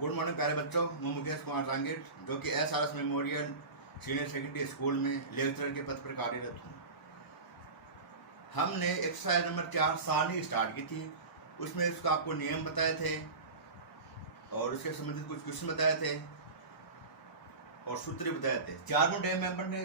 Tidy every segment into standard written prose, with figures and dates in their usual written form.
Good morning प्यारे बच्चों, मैं मुकेश कुमार रांगीर जो कि SRS memorial senior secondary school में लेक्चरर के पद पर कार्यरत हूँ। हमने एक्सरसाइज नंबर 4 सारणी स्टार्ट की थी। उसमें उसका आपको नियम बताए थे और उसके संबंधित कुछ क्वेश्चन बताए थे और सूत्र बताए थे। 4 घंटे में अपन ने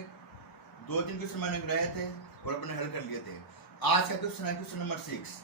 2-3 क्वेश्चन मैंने रहे थे और अपने हल कर लिए थे। आज का क्वेश्चन है क्वेश्चन नंबर 6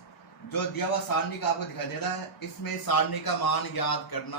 जो दिया हुआ सारणी का आपको दिखाई दे रहा है। इसमें सारणी का मान याद करना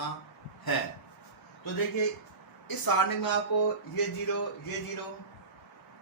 है। तो देखिए इस सारणी में आपको ये जीरो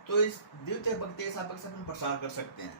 तो इस द्वितीय पंक्ति के सापेक्ष अपन प्रसार कर सकते हैं,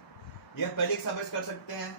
या पहले के सापेक्ष कर सकते हैं,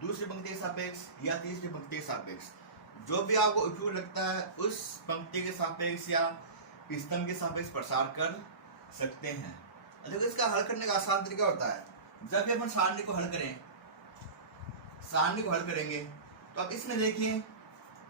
दूसरी पंक्ति के सापेक्ष या तीसरी पंक्ति के सापेक्ष, जो भी आपको उपयुक्त लगता है उस पंक्ति के सापेक्ष या स्तंभ के सापेक्ष प्रसार कर सकते हैं। देखो इसका हल करने का आसान तरीका होता है, जब भी अपन सारणी को हल करेंगे तो अब इसमें देखिए,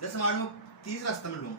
जैसे मान लो तीसरा स्तंभ लूं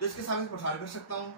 तो इसके सापेक्ष प्रसार कर सकता हूं,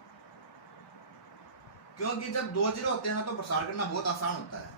क्योंकि जब 2 जीरो होते हैं ना तो प्रसार करना बहुत आसान होता है।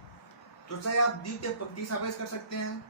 तो चाहे आप द्वितीय पंक्ति सापेक्ष कर सकते हैं,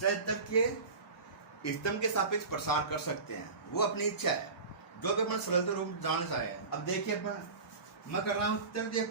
चाहे तृतीय स्तंभ के सापेक्ष प्रसार कर सकते हैं, वो अपनी इच्छा है, जो कि अपन सरलता रूप जान चाहे। अब देखिए मैं कर रहा हूं तृतीय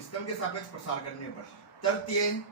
स्तंभ के सापेक्ष प्रसार करने पर, तृतीय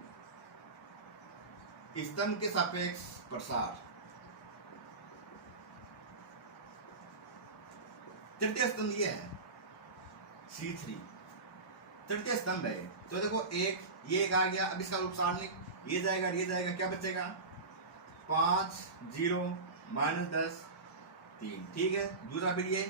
स्तंभ के सापेक्ष प्रसार। तृतीय स्तंभ ये है C3, तृतीय स्तंभ है। तो देखो ये एक आ गया। अब इसका सारणी ये जाएगा, क्या बचेगा 5 0 -10 3, ठीक है। दूसरा फिर ये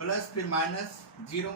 प्लस फिर -0,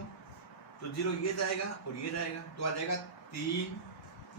तो 0 ये जाएगा और ये जाएगा, तो आ जाएगा 3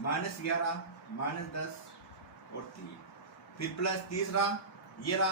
-11 -10 और 3, फिर प्लस तीसरा ये रहा,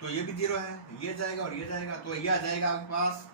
तो ये भी 0 है, ये जाएगा और ये जाएगा, तो ये आ जाएगा आपके पास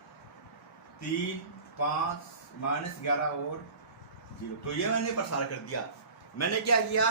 3 5 -11 और 0। तो ये मैंने प्रसार कर दिया। मैंने क्या किया,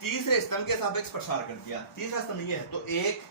तीसरे स्तंभ के सापेक्ष प्रसार कर दिया। तीसरा स्तंभ ये है तो एक,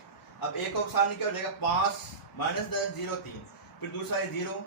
अब एक उपसारणी क्या हो जाएगा 5 -10 0 3, फिर दूसरा है 0,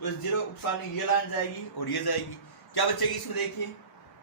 तो इस 0 उपसारणी ये लाइन जाएगी और ये जाएगी, क्या बचेगी इसमें देखिए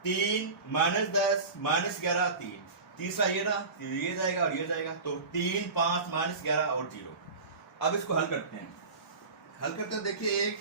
3 -10 -11 3, तीसरा ये ना, ये जाएगा और ये जाएगा, तो 3 5 -11 और 0। अब इसको हल करते हैं। देखिए 1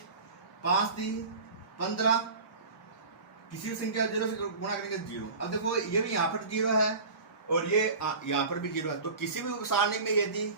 5 3 15, किसी भी संख्या 0 से गुणा करेंगे 0। अब देखो ये भी यहाँ पर 0 है और ये यहाँ पर भी 0 है, तो किसी भी सारणी में यदि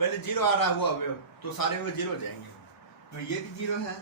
पहले 0 आ रहा हुआ अवयव तो सारे में 0 जाएंगे, तो ये भी 0 है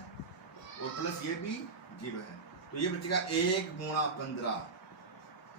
और प्लस ये भी 0 है, तो ये बचेगा 1 गुणा 15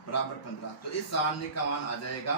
बराबर 15। तो इस सारणी का मान आ जाएगा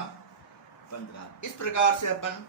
15। इस प्रकार से अपन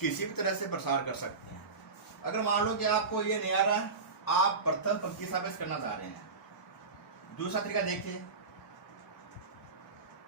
किसी भी तरह से प्रसार कर सकते हैं। अगर मान लो कि आपको ये नहीं आ रहा है, आप प्रथम पंक्ति सापेक्ष करना चाह रहे हैं, दूसरा तरीका देखिए,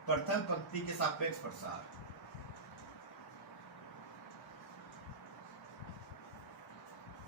प्रथम पंक्ति के सापेक्ष प्रसार।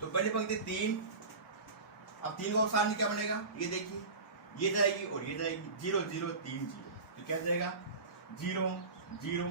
तो पहली पंक्ति 3, अब 3 का सारणी क्या बनेगा, ये देखिए ये जाएगी और ये जाएगी, 0 0 3 0, तो क्या जाएगा 0 0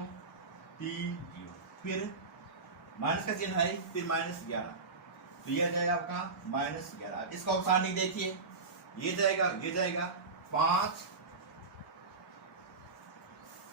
3 0, फिर माइनस का चिन्ह है, फिर -11, तो ये आ जाएगा आपका -11। इसका सारणी देखिए, ये जाएगा 5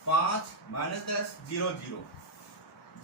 5 -10 0 0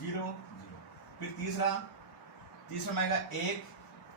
0 0, फिर तीसरा में आएगा 1,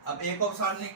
अब एक और सारणी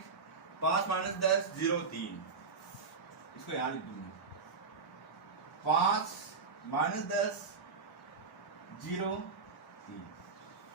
5 -10 0 3, इसको यहाँ लिख दूंगा 5 -10 0 3।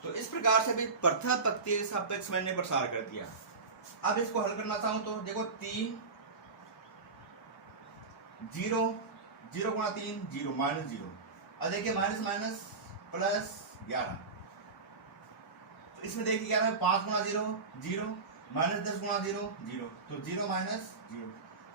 तो इस प्रकार से भी प्रथम पंक्ति के सापेक्ष मैंने प्रसार कर दिया। अब इसको हल करना चाहूं तो देखो 3 0 0 गुणा 3 0 -0, अब देखिए माइनस प्लस 11, तो इसमें देखिए 11 5 गुणा 0 0 -10 गुणा 0 0, तो 0 -0,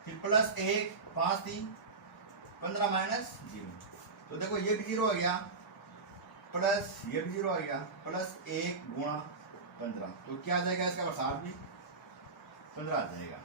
फिर प्लस 1 5 3 15 -0, तो देखो ये भी 0 आ गया, प्लस ये भी 0 आ गया, प्लस 1 गुणा 15, तो क्या आ जाएगा इसका प्रसार भी 15 आ जाएगा।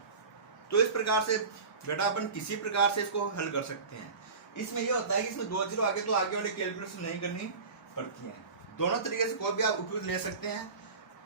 तो इस प्रकार से बेटा अपन किसी प्रकार से इसको हल कर सकते हैं। इसमें यह होता है कि इसमें 2 0 आगे तो आगे वाली कैलकुलेशन नहीं करनी पड़ती है। दोनों तरीके से कोई भी आप उपयोग ले सकते हैं,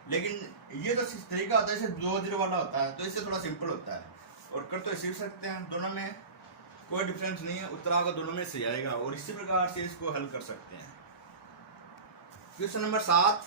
लेकिन ये जो तरीका होता है इसे 2 0 वाला होता है, तो इससे थोड़ा सिंपल होता है और कर तो इसी सकते हैं। दोनों में कोई डिफरेंस नहीं है, उत्तर आपका दोनों में सही आएगा और इसी प्रकार से इसको हल कर सकते हैं। क्वेश्चन नंबर 7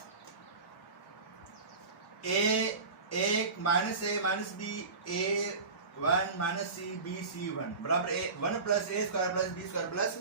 एक minus A minus B A one minus C B C one बराबर A one plus A square plus B square plus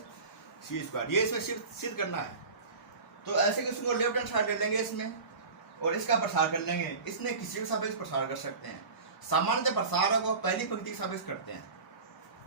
C square. ये इसमें सिद्ध करना है। तो ऐसे किसी को लेफ्ट हैंड साइड ले लेंगे इसमें और इसका प्रसार कर लेंगे। इसने किसी भी सापेक्ष प्रसार कर सकते हैं। सामान्यतः प्रसार को पहली पंक्ति के सापेक्ष करते हैं।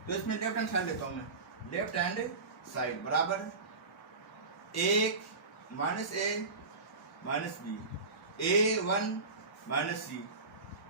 तो इसमें लेफ्ट हैंड साइड लेता हूं मैं, लेफ्ट हैंड साइड बराबर एक minus A minus B A one minus C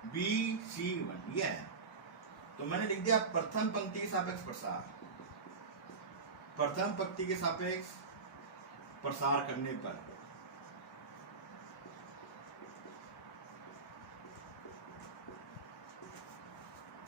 B C one, ये है। तो मैंने लिख दिया प्रथम पंक्ति के सापेक्ष प्रसार। प्रथम पंक्ति के सापेक्ष प्रसार करने पर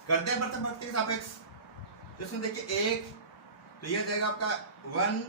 करते हैं प्रथम पंक्ति के सापेक्ष। तो इसमें देखिए एक, तो यह जाएगा आपका वन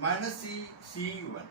माइनस सी सी वन,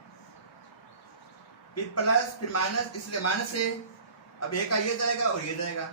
फिर प्लस फिर माइनस, इसलिए माइनस ए, अब ए का ये जाएगा और ये जाएगा,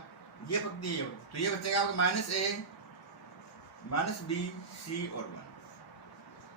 ये पंक्ति ये, तो ये बचेगा आपका minus A minus B C और वन,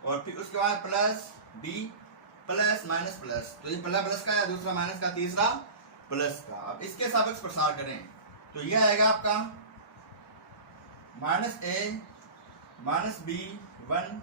और फिर उसके बाद plus B plus minus plus, तो ये पहला प्लस का है, दूसरा माइनस का, तीसरा प्लस का। अब इसके सापेक्ष प्रसार करें तो ये आएगा आपका minus A minus B one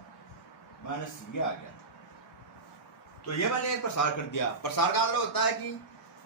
minus सी, ये आ गया। तो ये मैंने एक प्रसार कर दिया। प्रसार का मतलब होता है कि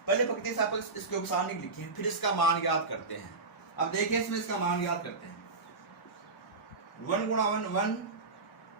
पहले पंक्ति सापेक्ष इसके उपसारणिक लिखी, फिर इसका मान ज्ञात करते हैं। अब देखिए इसमें इसका मान ज्ञात करते हैं। वन गुणा वन वन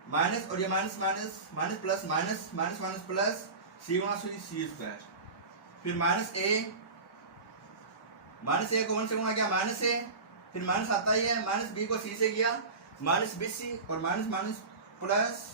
माइनस, और ये minus minus minus plus minus minus minus plus C गुणा सी स्क्वायर, फिर माइनस ए को वन से गुणा किया माइनस ए, फिर माइनस आता ही है, माइनस बी को सी से किया माइनस बी सी, और minus minus plus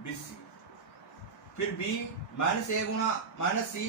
B C, फिर बी माइनस ए गुणा माइनस सी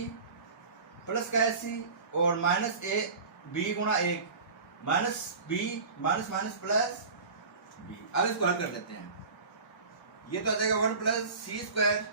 प्लस का सी, और माइनस ए बी गुणा एक minus B minus minus plus B. अब इसको हल कर लेते हैं। ये तो आ जाएगा one plus C square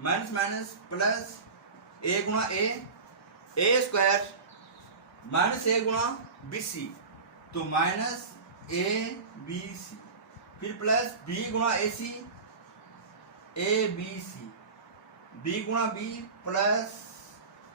minus minus plus ए गुणा ए स्क्वायर माइनस ए गुणा बी सी, तो माइनस ए बी सी, फिर प्लस बी गुणा ए बी सी, बी गुणा B plus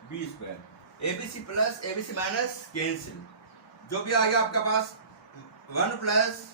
B square, A B C plus A B C minus cancel, जो भी आ गया आपका पास one plus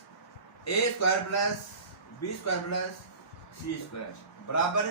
A square plus B square plus C square बराबर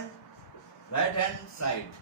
राइट हैंड साइड।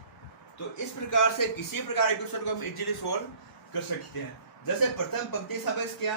तो इस प्रकार से किसी प्रकार इक्वेशन को हम इजीली सॉल्व कर सकते हैं। जैसे प्रथम पंक्ति के सापेक्ष किया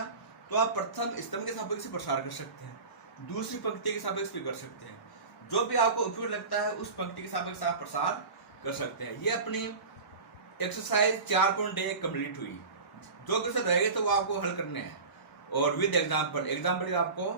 तो आप प्रथम स्तंभ के सापेक्ष से प्रसार कर सकते हैं, दूसरी पंक्ति के सापेक्ष भी कर सकते हैं, जो भी आपको उपयुक्त लगता है उस पंक्ति के सापेक्ष आप प्रसार कर सकते हैं। ये अपनी एक्सरसाइज 4.1 कंप्लीट हुई। जो क्वेश्चन रहेंगे तो वो आपको हल करने हैं और विद एग्जाम्पल आपको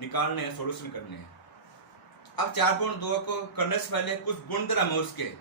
निकालने हैं, सॉल्यूशन करने हैं। अब 4.2 को करने से पहले कुछ गुणधर्म है उसके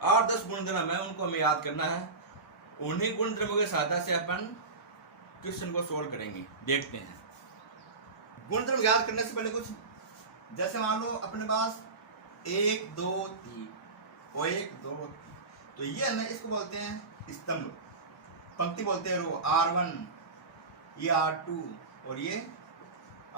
8-10 गुणधर्म है, उनको हमें याद करना है। उन्हीं गुणधर्मों की सहायता से अपन क्वेश्चन को सोल्व करेंगे। देखते हैं गुणधर्म याद करने से पहले कुछ, जैसे मान लो अपने पास 1 2 3 और 1 2 3, तो ये हमें इसको बोलते हैं स्तंभ, पंक्ति बोलते हैं रो, R1 ये R2 और ये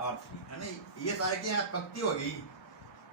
R3 है ना। ये सारे की यहाँ पंक्ति हो गई,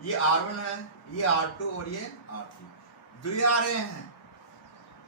ये R1 है, ये R2 और ये R3। जो ये आ रहे हैं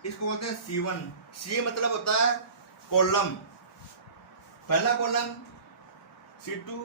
इसको बोलते हैं C1। C मतलब होता है कॉलम, पहला कॉलम C2,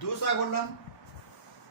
दूसरा कॉलम,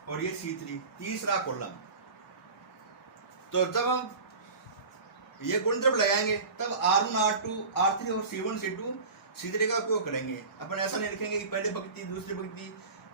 और ये C3 तीसरा कॉलम। तो जब हम ये गुणधर्म लगाएंगे तब R1 R2 R3 और C1 C2 C3 का उपयोग करेंगे। अपन ऐसा नहीं लिखेंगे कि पहले पंक्ति दूसरी पंक्ति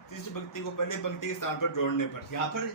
तीसरी पंक्ति को पहले पंक्ति के स्थान पर जोड़ने पर, यहाँ पर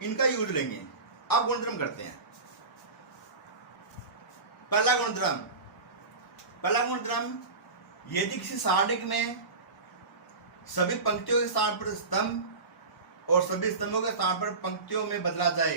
इनका यूज लेंगे। अब गुणधर्म करते हैं। पहला गुणधर्म, यदि किसी सारणिक में सभी पंक्तियों के स्थान पर स्तंभ और सभी स्तंभों के स्थान पर पंक्तियों में बदला जाए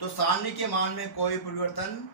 तो सारणी के मान में कोई परिवर्तन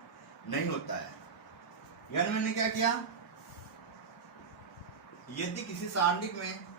नहीं होता है। यानी मैंने क्या किया, यदि किसी सारणिक में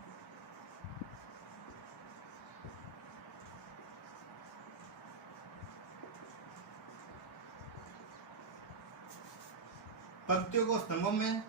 पंक्तियों को स्तंभों में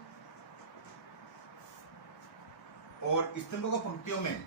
और स्तंभों को पंक्तियों में,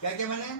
क्या किया मैंने,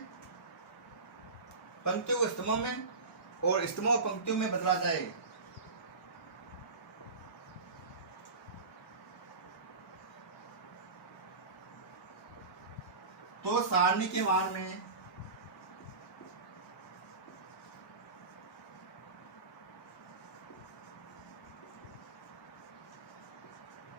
पंक्तियों को स्तंभों में और स्तंभों को पंक्तियों में बदला जाए तो सारणी के मान में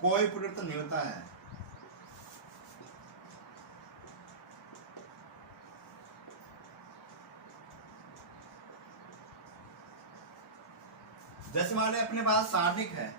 कोई परिवर्तन नहीं होता है। जैसे मान लें अपने पास सारणिक है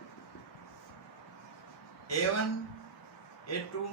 A1 A2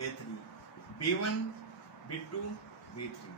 A3 B1 B2 B3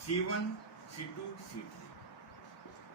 C1 C2 C3।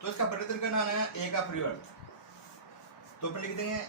तो इसका परिवर्तन करना है A का परिवर्त, तो अपन लिख देंगे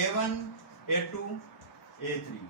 A1 A2 A3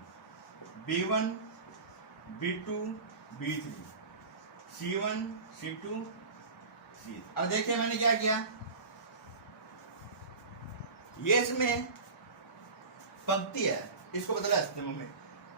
B1 B2 B3 C1 C2 C3। अब देखिए मैंने क्या किया, ये इसमें पंक्ति है, इसको बदला स्तंभ में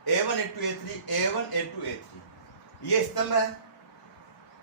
A1 A2 A3 A1 A2 A3, ये स्तंभ है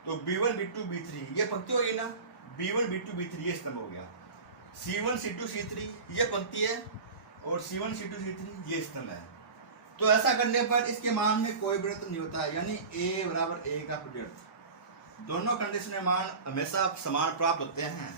तो B1 B2 B3 ये पंक्ति होगी ना, B1 B2 B3 ये स्तंभ हो गया। C1 C2 C3 ये पंक्ति है और C1 C2 C3 ये स्तंभ है। तो ऐसा करने पर इसके मान में कोई परिवर्तन नहीं होता है, यानी A बराबर A का परिवर्त। दोनों कंडीशन में मान हमेशा समान प्राप्त होते हैं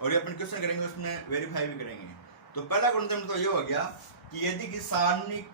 और ये अपन क्वेश्चन करेंगे उसमें वेरीफाई भी करेंगे। तो पहला गुणधर्म तो ये हो गया कि यदि किसी सारणी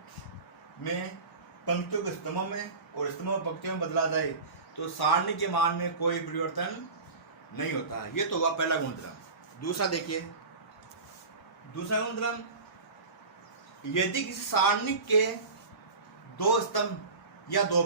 में पंक्तियों को स्तंभों में और स्तंभों पंक्तियों में बदला जाए तो सारणी के मान में कोई परिवर्तन नहीं होता है। ये तो हुआ पहला गुणधर्म। दूसरा देखिए, दूसरा गुणधर्म, यदि किसी सारणी के दो स्तंभ या दो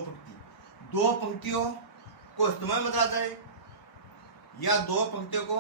पंक्तियों को स्तंभ में बदला जाए या दो पंक्तियों को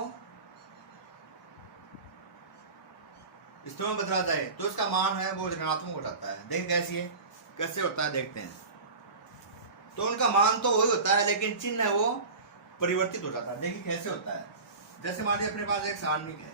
स्तंभ में बदला जाए तो इसका मान है वो ऋणात्मक हो जाता है। देखिए कैसे होता है, देखते हैं। तो उनका मान तो वही होता है लेकिन चिन्ह है वो परिवर्तित हो जाता है। देखिए कैसे होता है, जैसे मान लीजिए अपने पास एक सारणिक है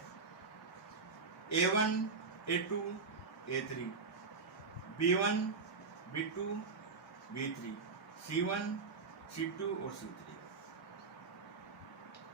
A1 A2 A3 B1 B2 B3 C1 C2 और C3।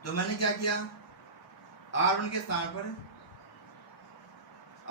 तो मैंने क्या किया, R1 के स्थान पर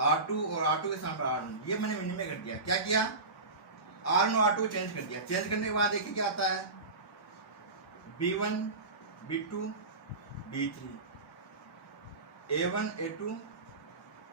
R2 और R2 के स्थान पर R1 ये मैंने विनिमय कर दिया। क्या किया, R1 और R2 चेंज कर दिया। चेंज करने के बाद देखिए क्या आता है, B1 B2 B3 A1 A2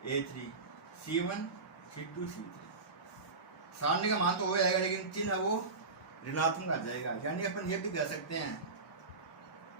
A3 C1 C2 C3। सारणी का मान तो हो जाएगा लेकिन चिन्ह वो ऋणात्मक आ जाएगा। यानी अपन ये भी कह सकते हैं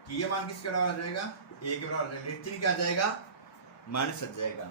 कि ये मान किसके बराबर आ जाएगा, A के बराबर आ जाएगा। चिन्ह क्या आ जाएगा, माइनस आ जाएगा।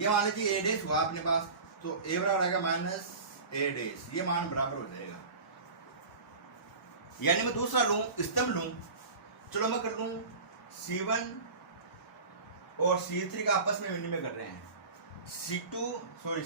ये मान लीजिए A डैश हुआ अपने पास तो A बराबर आएगा माइनस A डैश, ये मान बराबर हो जाएगा। यानी मैं दूसरा लूं, स्तंभ लूं, चलो मैं कर लूं C1 और C3 का आपस में विनिमय कर रहे हैं। C2 और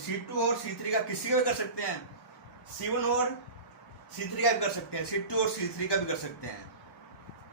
C3 का किसी का भी कर सकते हैं, C1 और C3 का भी कर सकते हैं, C2 और C3 का भी कर सकते हैं।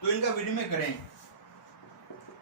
तो इनका विनिमय करें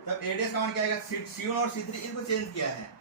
तब A डैश का मान क्या आएगा, C1 और C3 इनको चेंज किया है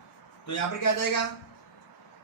तो यहाँ पर क्या आ जाएगा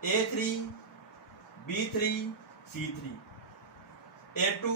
A3 B3 C3 A2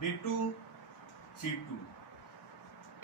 B2 C2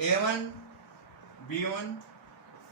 A1 B1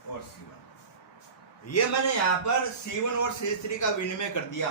और C1। ये मैंने यहाँ पर C1 और C3 का विनिमय कर दिया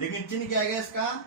लेकिन चिन्ह क्या आएगा, इसका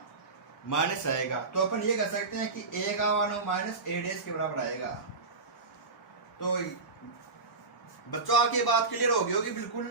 माइनस आएगा। तो अपन ये कह सकते हैं कि A का मान माइनस A डैश के बराबर आएगा। तो बच्चों आपकी बात क्लियर होगी बिल्कुल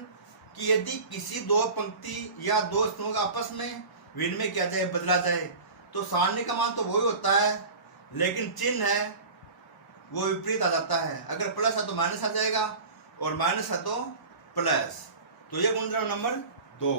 कि यदि किसी दो पंक्ति या दो स्तंभों का आपस में विनिमय किया जाए, बदला जाए तो सारणी का मान तो वही होता है लेकिन चिन्ह है वो विपरीत आ जाता है। अगर प्लस है तो माइनस आ जाएगा और माइनस है तो प्लस। तो ये गुणधर्म नंबर 2।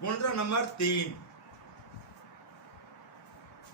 गुणधर्म नंबर 3,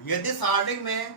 यदि सारणी में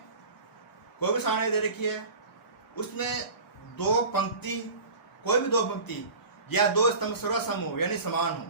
कोई भी सारणी दे रखी है उसमें दो पंक्ति, कोई भी दो पंक्ति या दो स्तंभ सर्वसम हो यानी समान हो।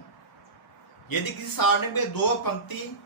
यदि किसी सारणी में दो पंक्ति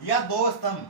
या दो स्तंभ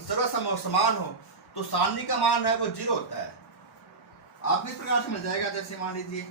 सर्वसम हो, समान हो तो सारणी का मान है वो 0 होता है। आप इस प्रकार से मिल जाएगा, जैसे मान लीजिए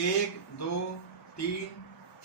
1 2 3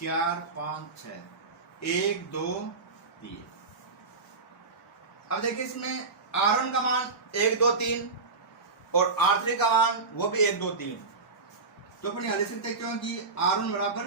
4 5 6 1 2 3। अब देखिए इसमें R1 का मान 1 2 3 और R3 का मान वो भी 1 2 3। तो अपन यहाँ लिख सकते हैं क्योंकि R1 बराबर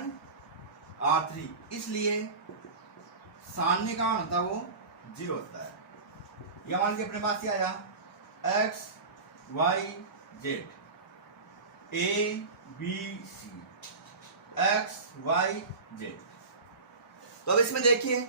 R3, इसलिए सारणी का मान होता है वो 0 होता है। या मान के अपने पास क्या आया x y z a b c x y z। तो अब इसमें देखिए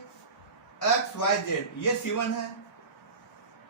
x y z ये C1 है,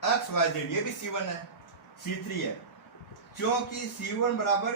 x y z ये भी C1 है, C3 है, क्योंकि C1 बराबर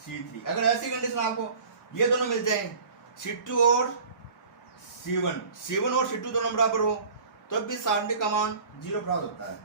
C3। अगर ऐसी कंडीशन आपको ये दोनों मिल जाए C2 और C1 और C2 दोनों बराबर हो तब भी सारणी का मान 0 प्राप्त होता है,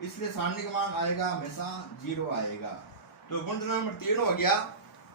इसलिए सारणी का मान आएगा हमेशा 0 आएगा। तो गुण नंबर 3 हो गया,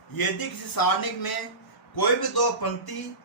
यदि किसी सारणी में कोई भी दो पंक्ति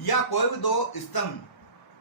या कोई भी दो स्तंभ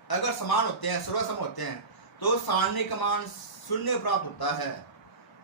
अगर समान होते हैं, सर्वसम होते हैं, तो सारणी का मान 0 प्राप्त होता है।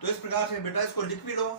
तो इस प्रकार से बेटा इसको लिख भी लो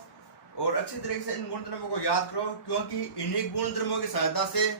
और अच्छी तरीके से इन गुणधर्मों को याद करो, क्योंकि इन्हीं गुणधर्मों की सहायता से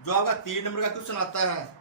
जो आपका 3 नंबर का क्वेश्चन आता है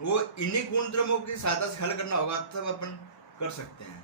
वो इन्हीं गुणधर्मों की सहायता से हल करना होगा, तब अपन कर सकते हैं।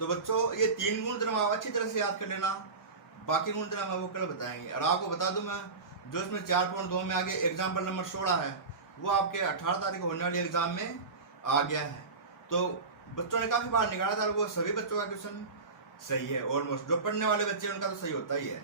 तो बच्चों ये 3 गुणधर्म आप अच्छी तरह से याद कर लेना, बाकी गुणधर्म वो कल बताएंगे। और आपको बता दूं मैं, जो इसमें 4.2 में आगे एग्जाम्पल नंबर 16 है वो आपके 18 तारीख को होने वाले एग्जाम में आ गया है। तो बच्चों ने काफी बार निकाला था, वो सभी बच्चों का क्वेश्चन सही है ऑलमोस्ट। जो पढ़ने वाले बच्चे उनका तो सही होता ही है।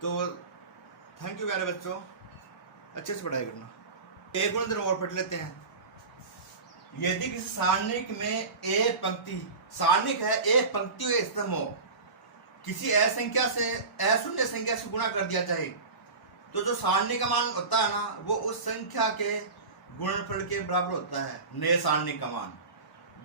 तो थैंक यू प्यारे बच्चों, अच्छे से पढ़ाई करना। एक गुणधर्म और पढ़ लेते हैं। यदि किसी सारणिक में एक पंक्ति, सारणिक है एक पंक्ति या स्तंभ हो, किसी असंख्या से अशून्य संख्या से गुणा कर दिया जाए, तो जो सारणी का मान होता है ना वो उस संख्या के गुणनफल के बराबर होता है। नए सारणिक का मान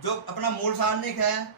जो अपना मूल सारणिक है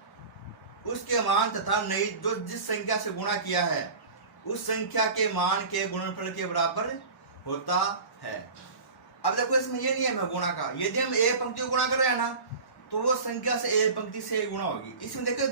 उसके मान तथा नई जो जिस संख्या से गुणा किया है उस संख्या के मान के गुणनफल के बराबर होता है। अब देखो इसमें ये नियम है गुणा का, यदि हम एक पंक्ति को गुणा कर रहे हैं ना तो वो संख्या से एक पंक्ति से गुणा होगी। इसमें देखो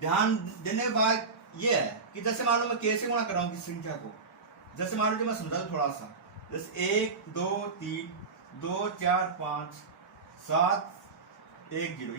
ध्यान देने के बाद ये है कि जैसे मान लो मैं कैसे गुणा कर रहा हूँ किसी संख्या को, जैसे मान लो मैं समझा थोड़ा सा, जैसे 1 2 3 2 4 5 7 1 0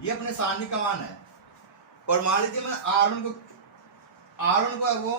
ये अपने सारणी का मान है। और मान लीजिए मैं R1 को है वो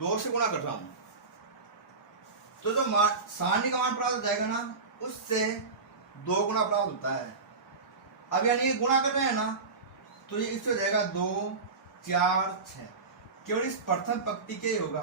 2 से गुणा कर रहा हूं, तो जो सारणी का मान प्राप्त हो जाएगा ना उससे 2 गुना प्राप्त होता है। अब यानी गुणा कर रहे हैं ना तो ये इससे हो जाएगा 2 4 6, केवल इस प्रथम पंक्ति के ही होगा।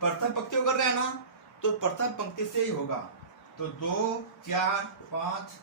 प्रथम पंक्ति को कर रहे हैं ना तो प्रथम पंक्ति से ही होगा। तो 2 4 5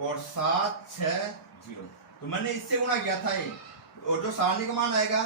और 7 6 0, तो मैंने इससे गुणा किया था ये। और जो सारणी का मान आएगा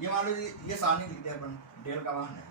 ये मान लो ये सारणी लिखते हैं अपन, डेल का मान है,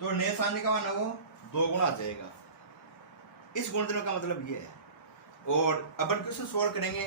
तो नए सारणी का मान है वो 2 गुना आ जाएगा। इस गुणधर्म का मतलब ये है। और अपन क्वेश्चन सोल्व करेंगे,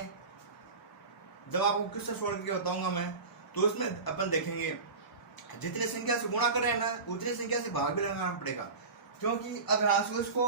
जब आपको क्वेश्चन सोल्व करके बताऊंगा मैं, तो उसमें अपन देखेंगे जितनी संख्या से गुणा कर रहे हैं ना उतनी संख्या से भाग भी लगाना पड़ेगा, क्योंकि अगर आप इसको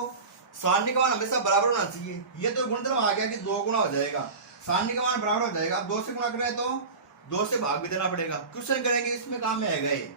सारणी का मान हमेशा बराबर होना चाहिए। ये तो गुणधर्म आ गया कि 2 गुना हो जाएगा, सारणी का मान बराबर हो जाएगा। अब 2 से गुणा कर रहे हैं तो 2 से भाग भी देना पड़ेगा। क्वेश्चन करेंगे इसमें काम में आएगा ये,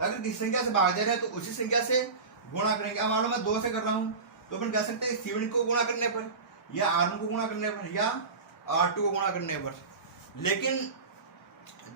अगर किसी संख्या से भाग दे रहे हैं तो उसी संख्या से गुणा करेंगे। अब मान लो मैं 2 से कर रहा हूँ तो अपन कह सकते हैं C1 को गुणा करने पर या R1 को गुणा करने पर या R2 को गुणा करने पर। लेकिन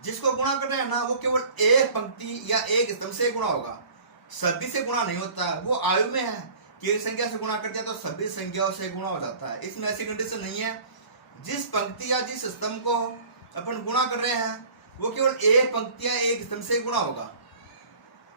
जिसको गुणा कर रहे हैं ना वो केवल एक पंक्ति या एक स्तंभ से गुणा होगा, सभी से गुणा नहीं होता। वो आयु में है कि एक संख्या से गुणा कर दिया तो सभी संख्याओं से गुणा हो जाता है। इसमें ऐसी कंडीशन नहीं है। जिस पंक्ति या जिस स्तंभ को अपन गुणा कर रहे हैं वो केवल एक पंक्ति या एक स्तंभ से गुणा होगा,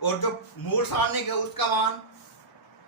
और जो मूल सारणी है उसका मान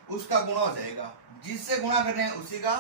उसका गुणा हो जाएगा, जिससे गुणा कर रहे हैं उसी का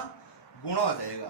गुणा हो जाएगा।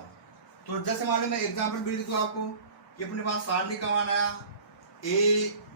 तो जैसे मान लो मैं एग्जाम्पल भी लिख दूं आपको कि अपने पास सारणी का मान आया A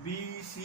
B C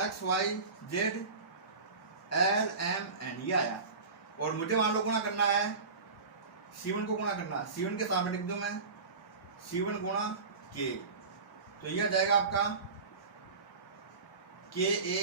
X Y Z L M N, ये आया, और मुझे मान लो गुणा करना है C1 को गुणा करना है। C1 के सामने लिख दूं मैं C1 गुणा K, तो यह जाएगा आपका KA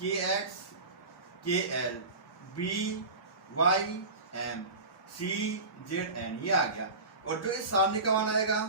KX KL BY M CZN, ये आ गया। और जो इस सारणी का मान आएगा,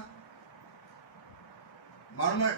मान मैं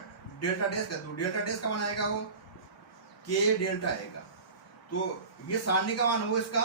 डेल्टा डेस कर दूं, डेल्टा डेस का मान आएगा वो K डेल्टा आएगा। तो ये सारणी का मान हो इसका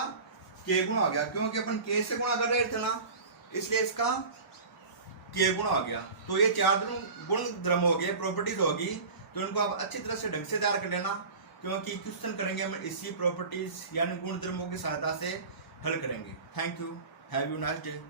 के गुणा हो गया, क्योंकि अपन के से गुणा कर रहे थे ना, इसलिए इसका के गुणा हो गया। तो ये चार गुण धर्म हो गए, प्रॉपर्टीज होगी, तो इनको आप अच्छी तरह से ढंग से तैयार कर लेना, क्योंकि क्वेश्चन करेंगे हम इसी प्रॉपर्टीज यानी गुण धर्मों की सहायता से हल करेंगे। Thank you, have you nice day.